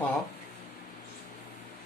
पहा,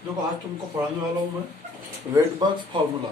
देखो आज तुमको पढ़ाने वाला हूँ मैं Rydberg's formula.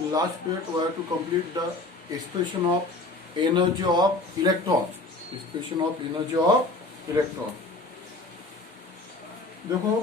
Last period we have to complete the expression of energy of electron. Expression of energy of electron. देखो,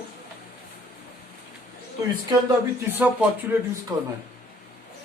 तो इसके अंदर अभी तीसरा पॉस्टुलेट यूज करना है.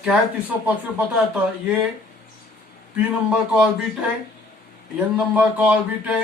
क्या है तीसरा पॉस्टुलेट बताया था? ये पी नंबर का ऑर्बिट है, एन नंबर का ऑर्बिट है.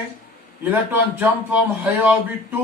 Electron jump from high orbit to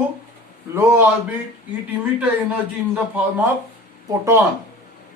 low orbit. It emit energy in the form of photon.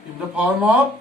In the form of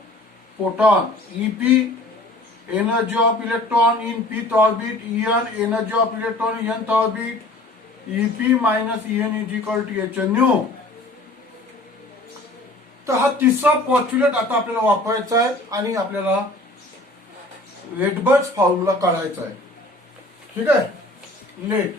photon. EP energy of electron in pth orbit. En energy of electron in nth orbit. EP minus En is equal to h nu. तर हा तिसरा postulate आता आपल्याला वापरायचा आहे आणि आपल्याला वेटबर्ग्स formula काढायचा आहे. ठीक आहे. Let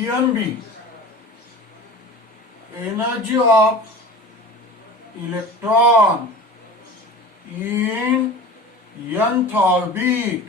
ENB energy of electron in nth orbit.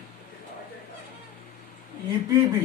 EPB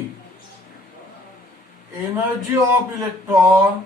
energy of electron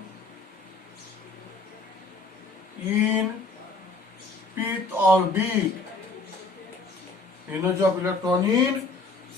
in fifth orbit. Energy of electron in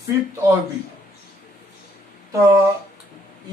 fifth orbit. तर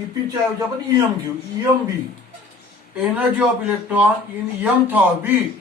EP च्या ऐवजी आपण EM घेऊ. EMB energy of electron in nth orbit.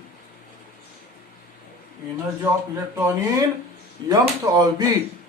Energy of electron in nth orbit.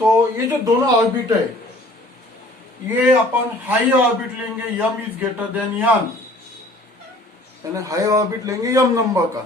तो ये जो दोनों orbit है ये अपन हाई ऑर्बिट लेंगे. m is greater than n, यानी हाई ऑर्बिट लेंगे m नंबर का,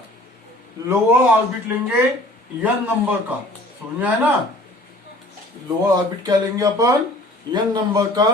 लोअर ऑर्बिट लेंगे n नंबर का. समझ में आया ना? लोअर ऑर्बिट क्या लेंगे अपन? n नंबर का.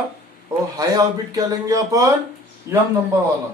और हाई ऑर्बिट क्या लेंगे अपन? m नंबर वाला.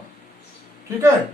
ठीक आहे.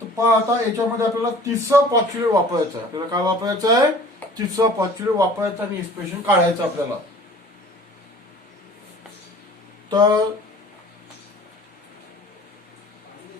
तर पहा आता याच्यामध्ये आपल्याला तिसरा पॉस्टुलेट वापरायचा आहे. आपल्याला काय वापरायचं आहे? तिसरा पॉस्टुलेट वापरायचा आणि एक्सप्रेशन काढायचं आपल्याला. तर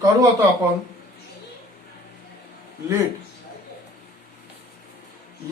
काढू आता आपण. लेट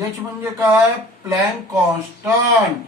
एच म्हणजे काय? Plank constant.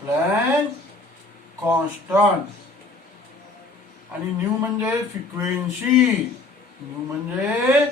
Plank constant. आणि न्यू म्हणजे फ्रिक्वेन्सी. न्यू म्हणजे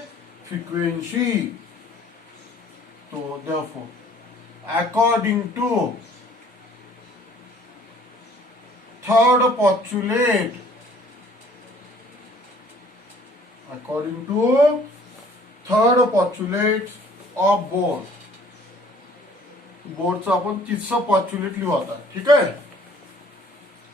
फ्रिक्वेन्सी. तो therefore according to third postulate, according to third postulate of Bohr. बोरचा आपण तिसरा पॉस्टुलेट लिहू आता. ठीक आहे.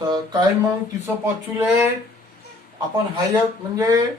तर काय मग तिसरा पॉस्टुलेट? आपण हाय म्हणजे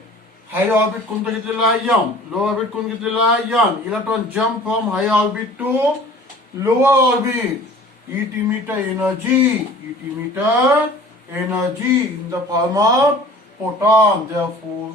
हाय ऑर्बिट कोणतं घेतलेलं आहे? m. लो ऑर्बिट कोण घेतलेलं आहे? n. Electron jump from high orbit to lower orbit. It emit energy. It emit energy in the form of photon. Therefore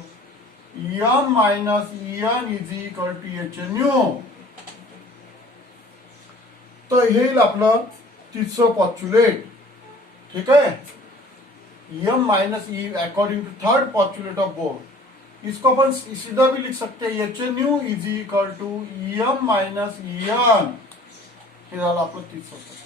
m minus En is equal to h nu. तर हे येईल आपलं तिसरं postulate. ठीक आहे. m minus E according to third postulate of Bohr. इसको अपन सीधा भी लिख सकते हैं. H nu is equal to em minus En. हे झालं आपलं तिसरं पॉस्टुलेट.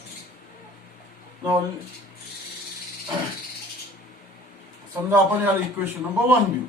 समजा आपण याला इक्वेशन नंबर 1 घेऊ.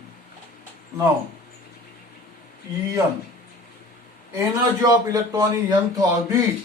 Now En energy of electron in nth orbit.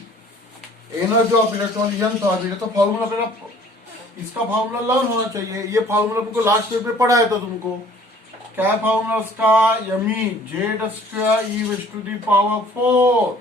Energy of electron in nth orbit का फॉर्मूला अपना, इसका फॉर्मूला लर्न होना चाहिए. ये फॉर्मूला तुमको लास्ट ईयर में पढ़ाया था तुमको. क्या है फॉर्मूला उसका? यमी Z square E raise to the power 4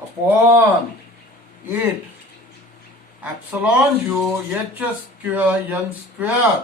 upon 8 epsilon जो H square N square.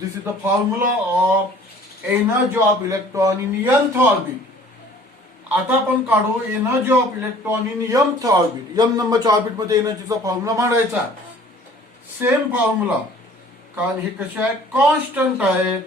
This is the formula of energy of electron in nth orbit. आता आपण काढू energy of electron in mth orbit. m नंबरच्या orbit मध्ये एनर्जीचा formula मांडायचा. Same formula, कारण हे कसे आहे? कॉन्स्टंट आहेत.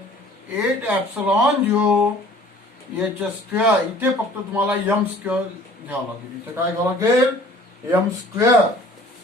8 एप्सिलॉन जो एच स्क्वेअर. इथे फक्त तुम्हाला m स्क्वेअर घ्यावं लागेल. इथे काय घ्यावं लागेल? m square.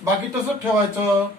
बाकी तसंच ठेवायचं.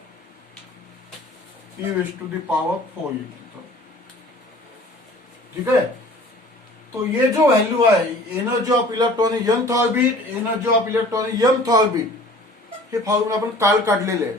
e raise to the power 4 येईल. ठीक आहे. तो ये जो वैल्यू है energy of electron in nth orbit, energy of electron in mth orbit, हे फॉर्म्युला आपण काल काढलेले आहे.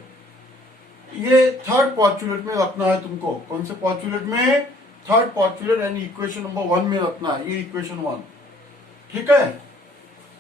ये थर्ड पॉस्टुलेट में रखना है तुमको. कौन से पॉस्टुलेट में? थर्ड पॉस्टुलेट यानी इक्वेशन नंबर 1 में रखना है. ये इक्वेशन 1, ठीक है.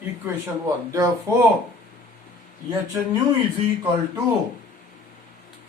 Equation 1, therefore H nu is equal to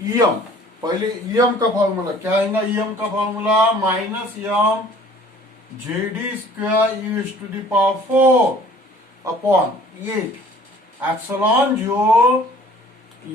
EM. पहले ईएम का फॉर्मूला क्या है ना? ईएम का formula minus M ZE square E to the power 4 upon 8 epsilon जो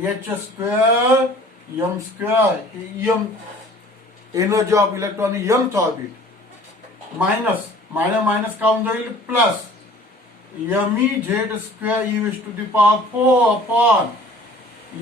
H square M square M energy of electron mth orbit minus minus minus का होऊन जाईल plus M E Z square E to the power 4 upon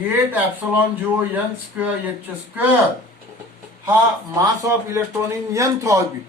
8 epsilon जो N square H square हा mass of electron in nth orbit.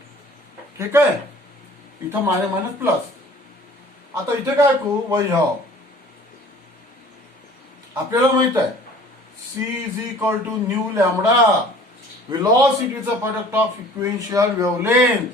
ठीक आहे. इथं minus minus plus. आता इथे काय करू? वही आपल्याला माहित आहे C is equal to nu lambda व्हेलॉसिटीचा प्रोडक्ट ऑफ इक्वेन्शियल वेव्हलेंथ.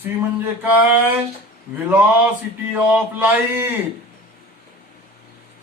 C म्हणजे काय? Velocity of light.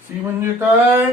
C म्हणजे काय?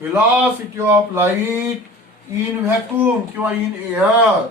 Velocity of light in vacuum किंवा इन एअर.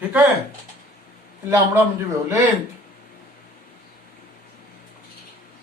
ठीक आहे. लॅमडा म्हणजे वेव्हलेंथ.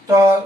तर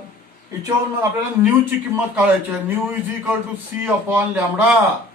याच्यावरून आपल्याला न्यू ची किंमत काढायची आहे. Nu is equal to C upon lambda.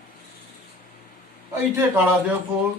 इथे काढा. Therefore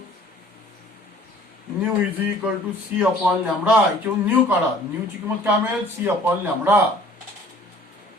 nu is equal to C upon lambda. याच्यावरून न्यू काढा. न्यू ची किंमत काय मिळेल? सी अपॉन लॅमडा.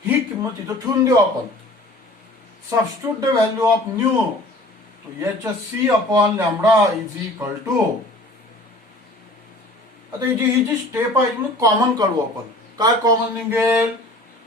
ही किंमत इथं ठेवून देऊ आपण. Substitute the value of nu. तो याच्या C upon lambda is equal to. आता ही जी स्टेप आहे म्हणून कॉमन काढू आपण. काय कॉमन निघेल?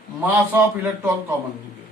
मास ऑफ इलेक्ट्रॉन कॉमन निघेल.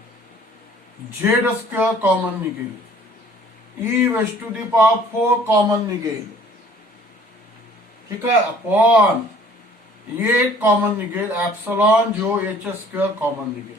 जेड स्क्वेअर कॉमन निघेल. ई वेस्ट टू दी पावर 4 कॉमन निघेल. ठीक आहे. अपॉन 8 कॉमन निघेल. एप्सिलॉन जो एच स्क्वेअर कॉमन निघेल.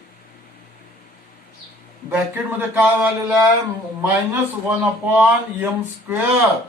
ब्रॅकेट मध्ये काय आलेलं आहे? -1 upon M square.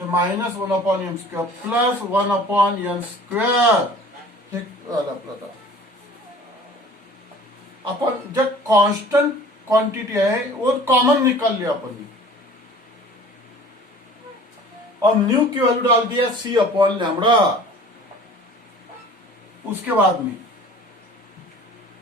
Minus 1 upon M square plus 1 upon N square. हे आपलं अपन जब कांस्टेंट क्वांटिटी है वो कॉमन निकाल लिया अपन. और न्यू की वैल्यू डाल दिया सी अपॉन लैम्बडा. उसके बाद में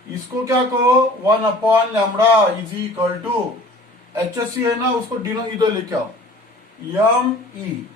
इसको क्या कहो? 1 upon lambda is equal to H S C है ना, उसको डिनो इधर लेके आओ. M E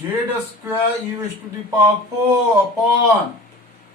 Z square E वेस्ट to the power 4 upon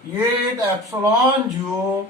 8 epsilon जो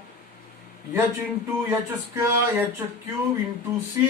H into H square H cube into C.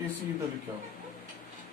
ये सीधा लिखा हो.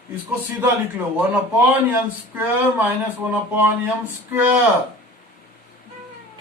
इसको सीधा लिख लो 1 upon N square minus 1 upon M square.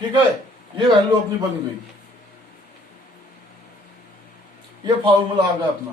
ठीक है. ये वैल्यू अपनी बन गई. ये फॉर्मूला आ गया अपना.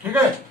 ठीक है.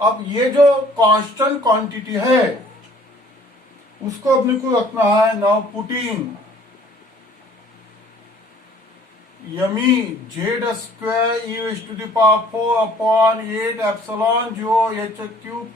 अब ये जो कांस्टेंट क्वांटिटी है उसको अपने को रखना है. नाउ पुटिंग यमी जेड स्क्वायर ई वेस्ट to the power 4 upon 8 epsilon जो एच क्यूब.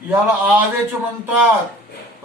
याला आवेच म्हणतात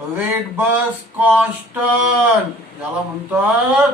वेटबर्ग कॉन्स्टंट. याला म्हणतात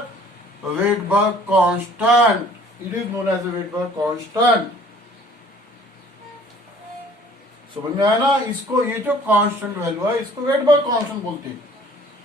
Rydberg constant. It is known as a Rydberg constant. समझ में आया ना? इसको ये जो कांस्टेंट वैल्यू है इसको वेटबर्ग कांस्टेंट बोलते हैं.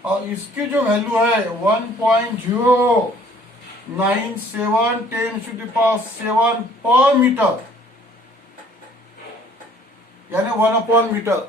और इसकी जो वैल्यू है 1.097 10 टू द पावर 7 पर मीटर, यानी 1 अपॉन मीटर.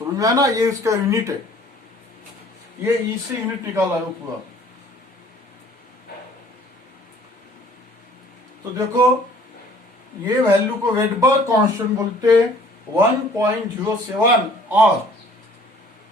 समझ में आया ना? ये इसका यूनिट है. ये इससे यूनिट निकाला है पूरा. तो देखो ये वैल्यू को वेटबर्ग कांस्टेंट बोलते हैं 1.07. और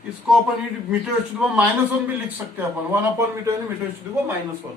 इसको अपन मीटर -1 भी लिख सकते हैं अपन. 1 अपॉन मीटर मीटर -1.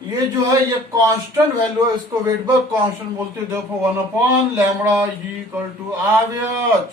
ये जो है ये कांस्टेंट वैल्यू है, इसको वेटबर्ग कांस्टेंट बोलते हैं. देखो 1 upon lambda is equal to average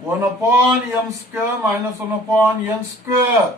1 upon M square minus 1 upon N square.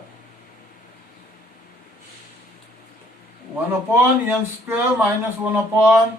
1 upon N square minus 1 upon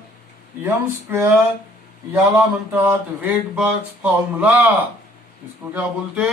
M square. याला म्हणतात वेटबर्ग फॉर्मूला. इसको क्या बोलते?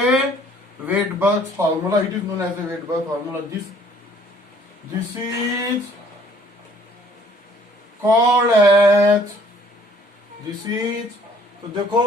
Rydberg's formula. It is known as a Rydberg formula. This is called as, this is, तो देखो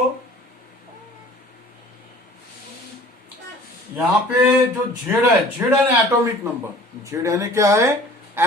यहां पे जो जेड है, जेड है एटॉमिक नंबर, जेड यानी क्या है,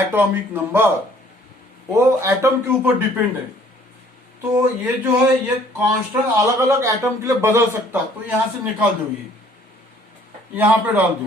एटॉमिक नंबर, वो एटम के ऊपर डिपेंड है। तो ये जो है ये कांस्टेंट अलग अलग एटम के लिए बदल सकता, तो यहां से निकाल दो, ये यहां पे डाल दो,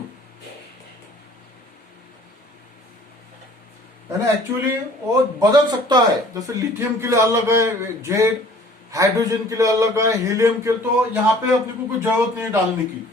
है ना। एक्चुअली वो बदल सकता है, जैसे लिथियम के लिए अलग है जेड, हाइड्रोजन के लिए अलग है, हीलियम के लिए, तो यहाँ पे अपने को कोई जरूरत नहीं डालने की,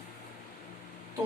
तो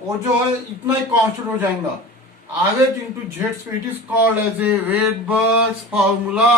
वो जो है इतना ही कांस्टेंट हो जाएगा। आगे into Z, it is called as a Rydberg's formula,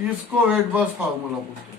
इसको रेडबर्ग्स फार्मूला बोलते हैं।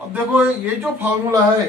अब देखो ये जो फार्मूला है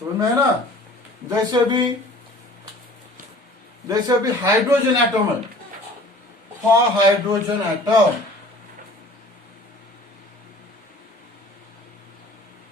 समझ में है ना, जैसे अभी हाइड्रोजन एटम है, फॉर हाइड्रोजन एटम,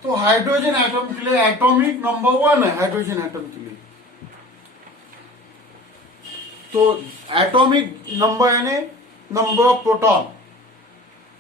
तो हाइड्रोजन एटम के लिए एटॉमिक नंबर 1 है, हाइड्रोजन एटम के लिए। तो एटॉमिक नंबर यानी नंबर ऑफ प्रोटॉन,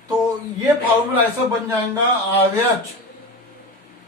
तो ये फॉर्मूला ऐसा बन जाएगा RH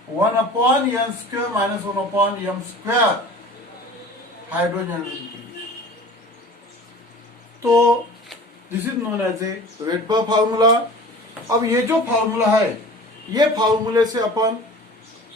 1/n² minus 1/m², hydrogen atom के लिए। तो this is known as a Rydberg formula. अब ये जो फार्मूला है, ये फार्मूले से अपन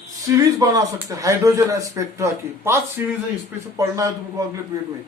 सीरीज बना सकते हैं हाइड्रोजन स्पेक्ट्रा की। 5 सीरीज है, इसपे से पढ़ना है तुमको अगले पीरियड में।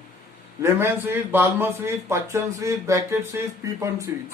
Lyman series, Balmer series, Paschen series, Brackett series, पीपन सीरीज,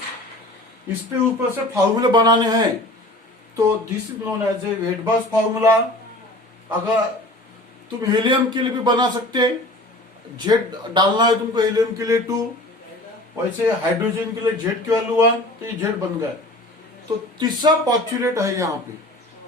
इस पे ऊपर से फार्मूले बनाने हैं। तो this is known as a Rydberg formula. अगर तुम हीलियम के लिए भी बना सकते हैं, जेड डालना है तुमको हीलियम के लिए 2, वैसे हाइड्रोजन के लिए जेड की वैल्यू 1, तो ये जेड बन गया। तो तीसरा पॉस्टुलेट है यहाँ पे,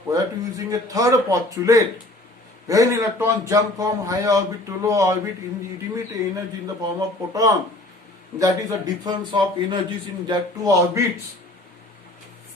we are using a third postulate, when electron jump from high orbit to low orbit in the emit energy in the form of photon, that is the difference of energies in that 2 orbits.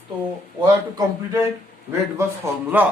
So we have to complete Rydberg's formula.